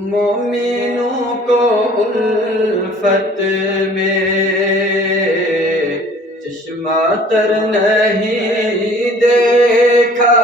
مومنوں کو الفت میں چشمہ تر نہیں دیکھا،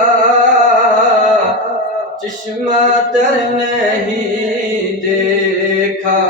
چشمہ تر نہیں دیکھا،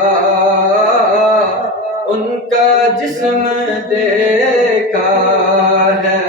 ان کا جسم دیکھا ہے،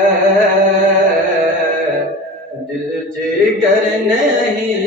دل جگر نہیں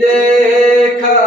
دیکھا،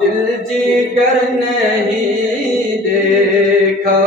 دل جگر نہیں دیکھا۔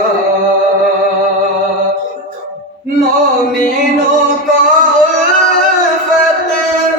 مومنوں کو الفت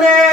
میں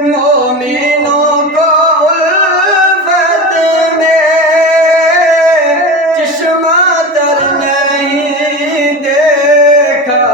مومنوں کو الفت میں چشمہ تر نہیں دیکھا،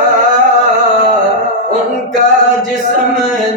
ان کا جسم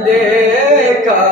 دیکھا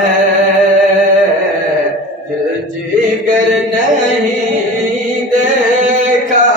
ہے، دل جگر نہیں دیکھا،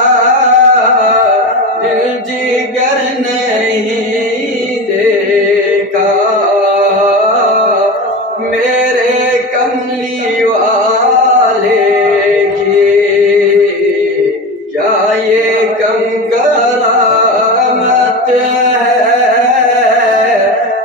دل جگر نہیں دیکھا۔ میرے کملی والے کی کیا یہ کم کرامت ہے،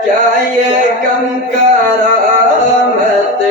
کیا یہ کم کرامت ہے؟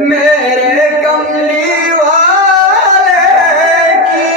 میرے کملی والے کی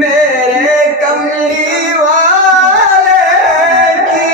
میرے کملی والے کی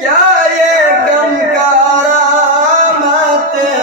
کیا یہ کم کرامت ہے؟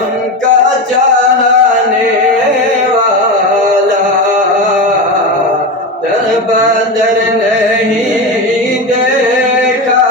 ان کا چاہنے والا در بدر نہیں دیکھا،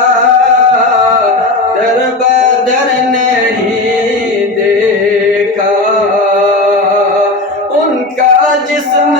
در بدر نہیں دیکھا، ان کا جسم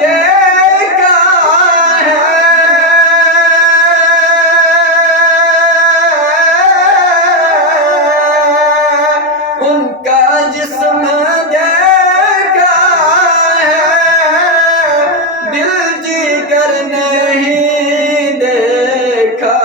دیکھا ہے، ان کا جسم دیکھا ہے، دل جگر نہیں دیکھا۔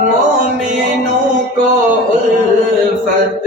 مومنوں کو الفت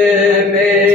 میں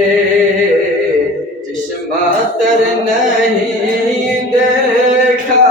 چشمہ تر نہیں دیکھا،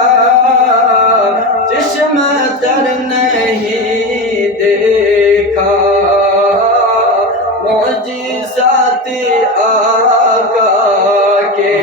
چشمہ تر نہیں دیکھا۔ معجزات آقا کے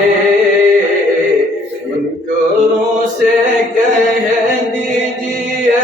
منکروں سے کہہ دیجئے،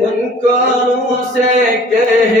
منکروں سے کہہ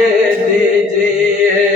دیجئے،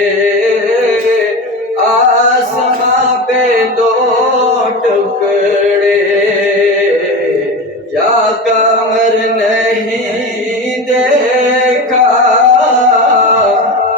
آسماں پہ دو ٹکڑے کیا قمر نہیں دیکھا،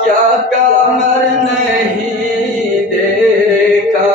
کیا قمر نہیں دیکھا۔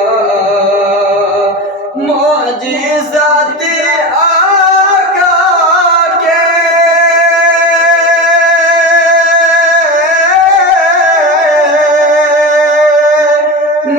معجزات آقا کے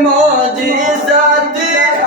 معجزات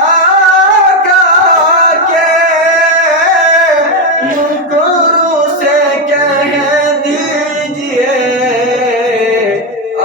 آقا کے منکروں سے کہہ دیجئے،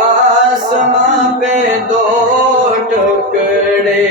آسماں پہ دو ٹکڑے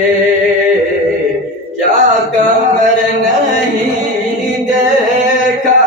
کیا قمر نہیں دیکھا،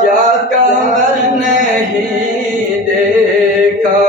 کیا قمر نہیں دیکھا،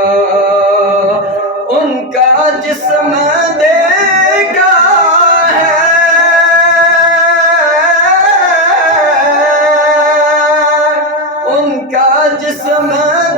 ان کا جسم دیکھا ہے، ان کا جسم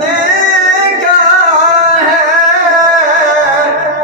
دیکھا ہے،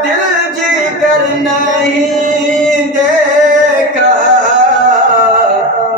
دل جگر نہیں دیکھا۔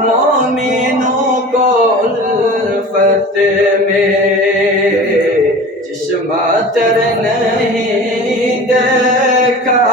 مومنوں کو الفت میں چشمہ تر نہیں دیکھا،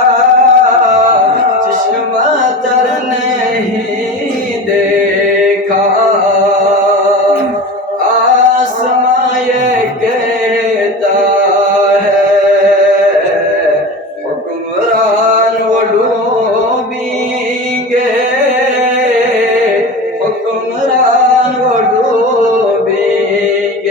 چشمہ تر نہیں دیکھا۔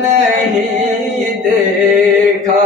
نہیں دیکھا،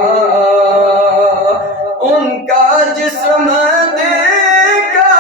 ان کا جسم دیکھا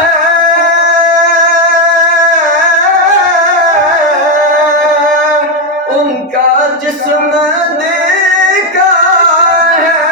ہے، ان کا جسم دیکھا ہے،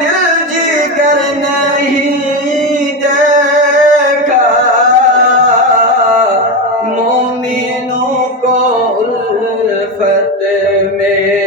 دل جگر نہیں دیکھا، مومنوں کو الفت میں